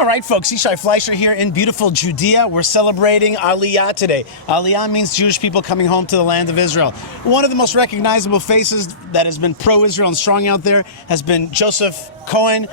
All right, folks, Yishai Fleischer here in beautiful Judea. We're celebrating Aliyah today. Aliyah means Jewish people coming home to the land of Israel. One of the most recognizable faces that has been pro-Israel and strong out there has been Joseph Cohen,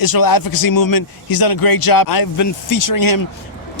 Israel Advocacy Movement. He's done a great job. I've been featuring him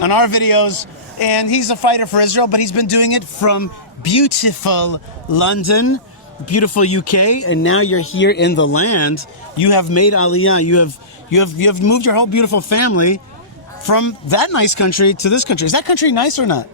on our videos, and he's a fighter for Israel, but he's been doing it from beautiful London, beautiful UK, and now you're here in the land. You have made Aliyah. You have moved your whole beautiful family from that nice country to this country. Is that country nice or not?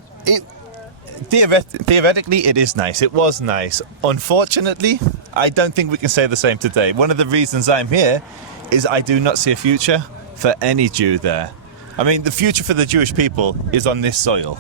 Theoretically, it is nice. It was nice. Unfortunately, I don't think we can say the same today. One of the reasons I'm here is I do not see a future for any Jew there. I mean, the future for the Jewish people is on this soil.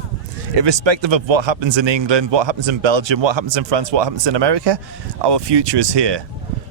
Irrespective of what happens in England, what happens in Belgium, what happens in France, what happens in America, our future is here.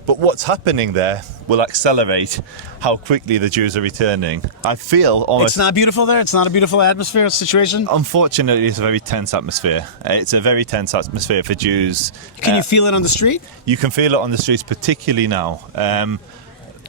But what's happening there will accelerate how quickly the Jews are returning. I feel almost... It's not beautiful there? It's not a beautiful atmosphere, situation? Unfortunately, it's a very tense atmosphere. It's a very tense atmosphere for Jews. Can you feel it on the street? You can feel it on the streets, particularly now.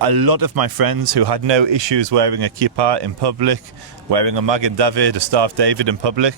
A lot of my friends who had no issues wearing a kippah in public, wearing a Magen David, a Star of David in public,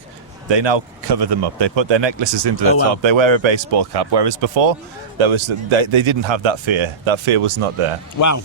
they now cover them up. They put their necklaces into the top. They wear a baseball cap. Whereas before, they didn't have that fear. That fear was not there. Wow.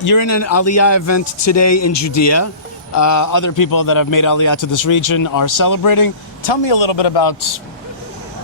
You're in an Aliyah event today in Judea. Other people that have made Aliyah to this region are celebrating. Tell me a little bit about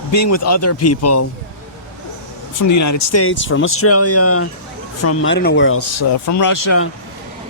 being with other people from the United States, from Australia, from I don't know where else, from Russia.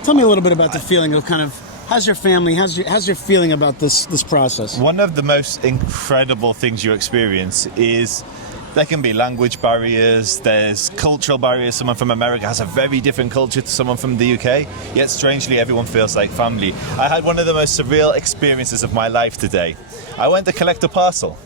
Tell me a little bit about the feeling of kind of how's your family, how's your feeling about this process? One of the most incredible things you experience is there can be language barriers, there's cultural barriers. Someone from America has a very different culture to someone from the UK, yet strangely everyone feels like family. I had one of the most surreal experiences of my life today. I went to collect a parcel.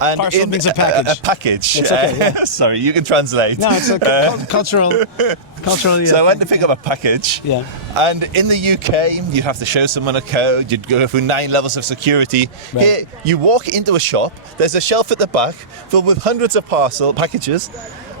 And parcel means a package. A package. It's okay, yeah. Sorry, you can translate. No, it's a cultural. Yeah. So I went to pick up a package. Yeah. And in the UK, you have to show someone a code. You'd go through 9 levels of security. Right. Here, you walk into a shop. There's a shelf at the back filled with hundreds of packages.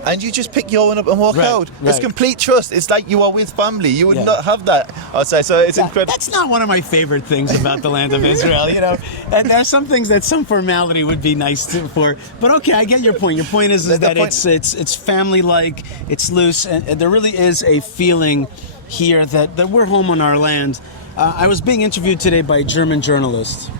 And you just pick your one up and walk out. It's complete trust. It's like you are with family. You would not have that outside. So it's incredible. That's not one of my favorite things about the land of Israel, you know. And there are some things that some formality would be nice for. But okay, I get your point. Your point is that it's family-like, it's loose, and there really is a feeling here that we're home on our land. I was being interviewed today by a German journalist.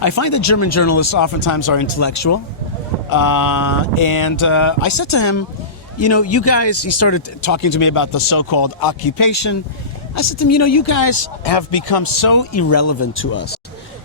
I find that German journalists oftentimes are intellectual. And I said to him, you know, you guys, he started talking to me about the so-called occupation. I said to him, you know, you guys have become so irrelevant to us.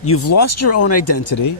You've lost your own identity.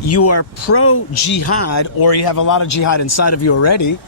You are pro-jihad, or you have a lot of jihad inside of you already.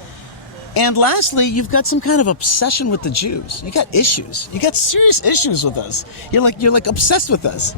And lastly, you've got some kind of obsession with the Jews. You got issues. You got serious issues with us. You're like obsessed with us.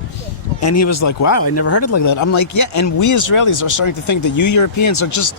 And he was like, wow, I never heard it like that. I'm like, yeah, and we Israelis are starting to think that you Europeans are just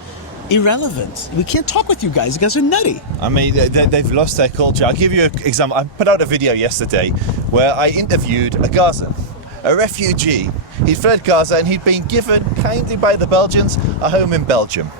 irrelevant. We can't talk with you guys. You guys are nutty. I mean, they've lost their culture. I'll give you an example. I put out a video yesterday where I interviewed a Gazan, a refugee. He'd fled Gaza and he'd been given kindly by the Belgians a home in Belgium.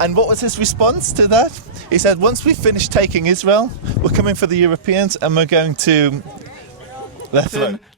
And what was his response to that? He said, once we finish taking Israel, we're coming for the Europeans and we're going to...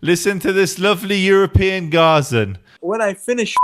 Listen to this lovely European Gazan. When I finish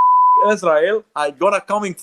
Israel, I gonna coming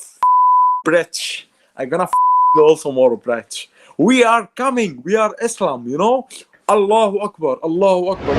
British. I gonna also more British. We are coming. We are Islam, you know? Allahu Akbar. Allahu Akbar.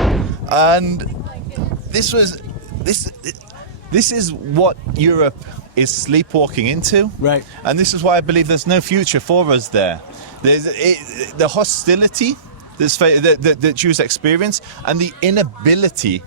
And this is what Europe is sleepwalking into. Right. And this is why I believe there's no future for us there. There's the hostility that Jews experience and the inability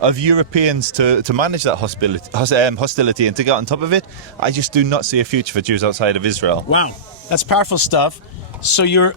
of Europeans to manage that hostility and to get on top of it. I just do not see a future for Jews outside of Israel. Wow, that's powerful stuff. So you're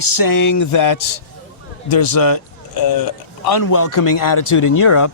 saying that there's a unwelcoming attitude in Europe,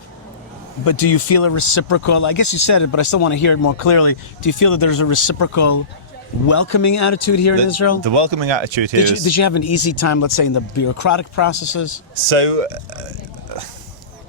but do you feel a reciprocal, I guess you said it, but I still want to hear it more clearly. Do you feel that there's a reciprocal welcoming attitude here in Israel? The welcoming attitude here Did you have an easy time, let's say, in the bureaucratic processes? So,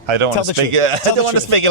I don't want to speak. I don't want to speak.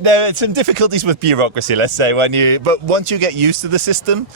There are some difficulties with bureaucracy, let's say, but once you get used to the system,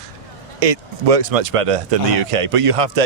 it works much better than the UK, but you have to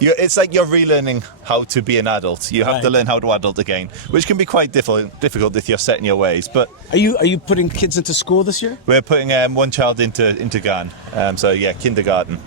it's like you're relearning how to be an adult. You have to learn how to adult again, which can be quite difficult if you're set in your ways. But are you putting kids into school this year? we're putting one child into GAN, so yeah, kindergarten,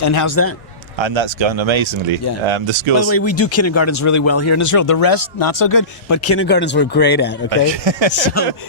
And how's that? and that's gone amazingly. Yeah. The By schools. the way, we do kindergartens really well here in Israel. The rest, not so good, but kindergartens we're great at, okay?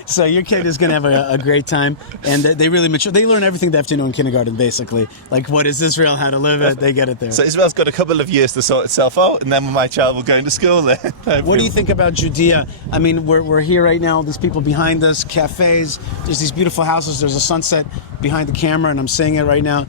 so your kid is going to have a great time, and they really mature. They learn everything they have to know in kindergarten, basically. Like, what is Israel, how to live it, they get it there. So Israel's got a couple of years to sort itself out, and then my child will go into school there. What do you think about Judea? I mean, we're here right now, there's people behind us, cafes, there's these beautiful houses, there's a sunset behind the camera, and I'm seeing it right now.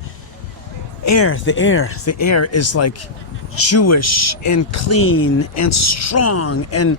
The air is like Jewish and clean and strong and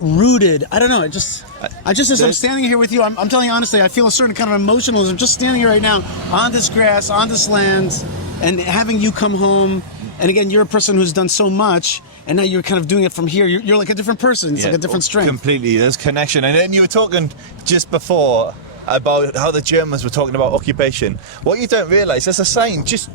rooted. I don't know. As I'm standing here with you, I'm telling you honestly, I feel a certain kind of emotionalism just standing here right now on this grass, on this land, and having you come home. And again, you're a person who's done so much, and now you're kind of doing it from here. You're like a different person. It's like a different strength. Completely. There's connection. And then you were talking just before about how the Germans were talking about occupation. What you don't realise, there's a sign just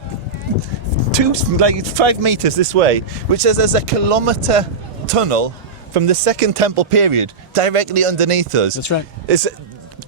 5 meters this way, which says there's a kilometre tunnel from the Second Temple period directly underneath us. That's right. It's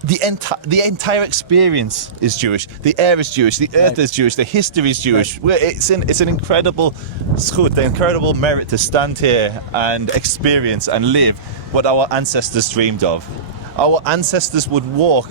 the entire experience is Jewish. The air is Jewish. The earth is Jewish. The history is Jewish. Right. It's an incredible schut, the incredible merit to stand here and experience and live what our ancestors dreamed of. Our ancestors would walk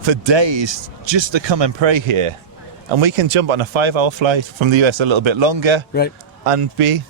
for days just to come and pray here. And we can jump on a 5-hour flight from the US a little bit longer and be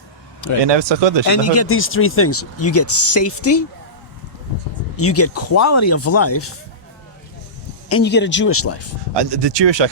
in Eretz HaKodesh. And you get these three things. You get safety, you get quality of life, and you get a Jewish life. And the Jewish, I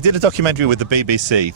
did a documentary with the BBC,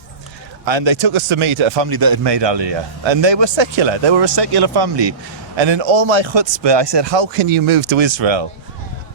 and they took us to meet a family that had made Aliyah. And they were secular. They were a secular family. And in all my chutzpah, I said, how can you move to Israel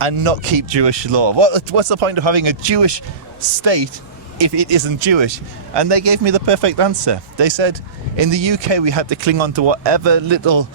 and not keep Jewish law? What's the point of having a Jewish state if it isn't Jewish? And they gave me the perfect answer. They said, in the UK we had to cling on to whatever little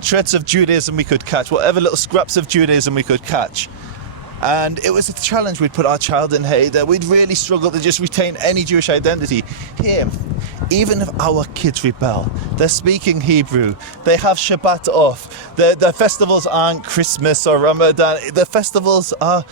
shreds of Judaism we could catch, whatever little scraps of Judaism we could catch. And it was a challenge. We'd put our child in here. We'd really struggle to just retain any Jewish identity. Here, even if our kids rebel, they're speaking Hebrew, they have Shabbat off, their festivals aren't Christmas or Ramadan, the festivals are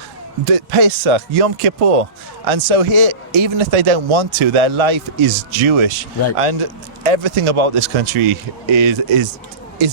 Pesach, Yom Kippur. And so here, even if they don't want to, their life is Jewish. Right. And everything about this country is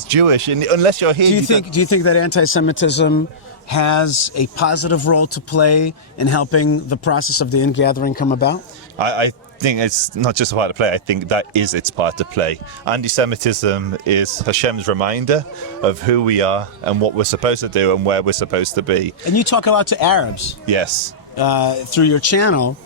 Jewish. And unless you're here... Do you think that anti-Semitism has a positive role to play in helping the process of the ingathering come about? I think it's not just a part to play. I think that is its part to play. Anti-Semitism is Hashem's reminder of who we are and what we're supposed to do and where we're supposed to be. And you talk a lot to Arabs. Yes. Through your channel.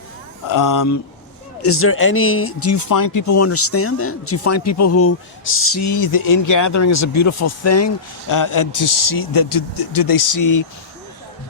Do you find people who understand that? Do you find people who see the ingathering as a beautiful thing? And to see that, do they see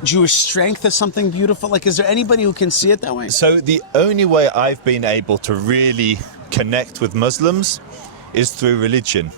Jewish strength as something beautiful? Like, is there anybody who can see it that way? So the only way I've been able to really connect with Muslims is through religion.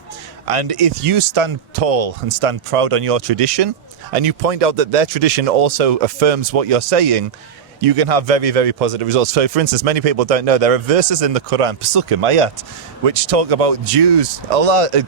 And if you stand tall and stand proud on your tradition, and you point out that their tradition also affirms what you're saying, you can have very, very positive results. So, for instance, many people don't know there are verses in the Quran, Pesukim, Ayat, which talk about Jews,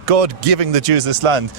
God giving the Jews this land,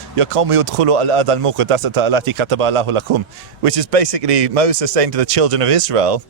which is basically Moses saying to the children of Israel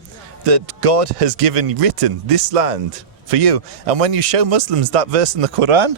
that God has written this land for you. And when you show Muslims that verse in the Quran,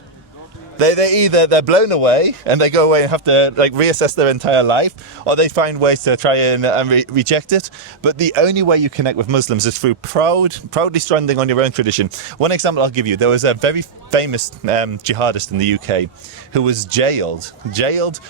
they're blown away and they go away and have to reassess their entire life, or they find ways to try and reject it. But the only way you connect with Muslims is through proudly standing on your own tradition. One example I'll give you: there was a very famous jihadist in the UK who was jailed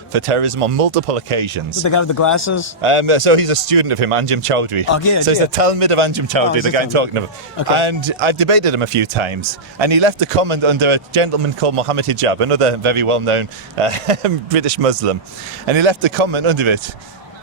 for terrorism on multiple occasions. The guy with the glasses? So he's a student of him, Anjem Chowdhury. Oh, yeah, so it's the Talmud of Anjem Chowdhury, the guy I'm talking about. Okay. And I've debated him a few times, and he left a comment under a gentleman called Mohammed Hijab, another very well-known British Muslim, and he left a comment under it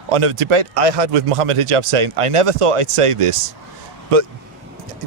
on a debate I had with Mohammed Hijab saying, I never thought I'd say this, but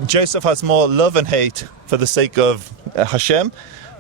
Joseph has more love and hate for the sake of Hashem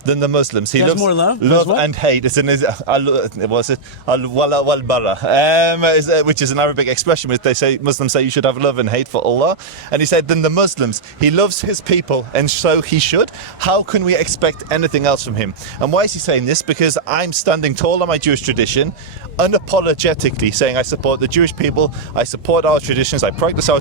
than the Muslims. He has loves more love? love What? and hate. It's an was it al-wala wal-bara, which is an Arabic expression which Muslims say you should have love and hate for Allah. And he said, than the Muslims, he loves his people, and so he should. How can we expect anything else from him? And why is he saying this? Because I'm standing tall on my Jewish tradition, unapologetically saying I support the Jewish people, I support our traditions, I practice our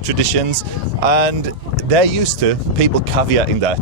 traditions, and they're used to people caveating that.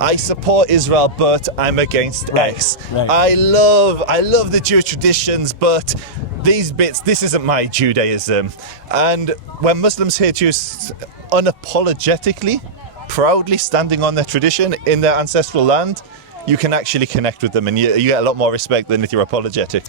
I support Israel, but I'm against X. Right. I love the Jewish traditions, but these bits, this isn't my Judaism. And when Muslims hear Jews unapologetically, proudly standing on their tradition in their ancestral land, you can actually connect with them, and you get a lot more respect than if you're apologetic.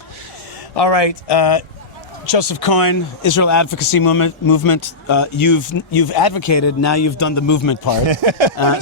All right, Joseph Cohen, Israel Advocacy Movement. You've advocated. Now you've done the movement part.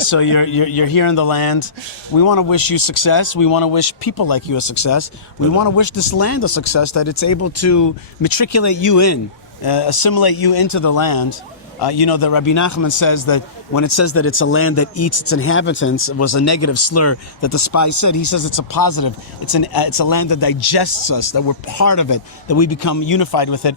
So you're here in the land. We want to wish you success. We want to wish people like you a success. We want to wish this land a success, that it's able to matriculate you in, assimilate you into the land. You know that Rabbi Nachman says that when it says that it's a land that eats its inhabitants, it was a negative slur that the spy said. He says it's a positive. It's a land that digests us, that we're part of it, that we become unified with it.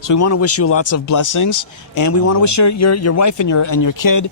So we want to wish you lots of blessings, and we want to wish your wife and your kid,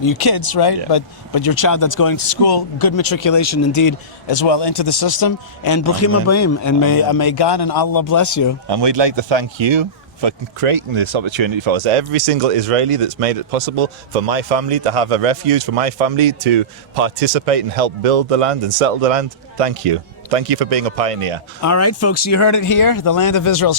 your kids, right? Yeah. But your child that's going to school, good matriculation indeed as well into the system. And bruchim habayim, and may God and Allah bless you. And we'd like to thank you for creating this opportunity for us. Every single Israeli that's made it possible for my family to have a refuge, for my family to participate and help build the land and settle the land. Thank you. Thank you for being a pioneer. All right, folks, you heard it here. The land of Israel is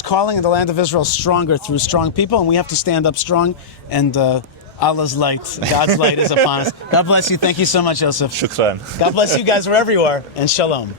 calling, and the land of Israel is stronger through strong people, and we have to stand up strong, and Allah's light, God's light is upon us. God bless you. Thank you so much, Joseph. Shukran. God bless you guys wherever you are, and shalom.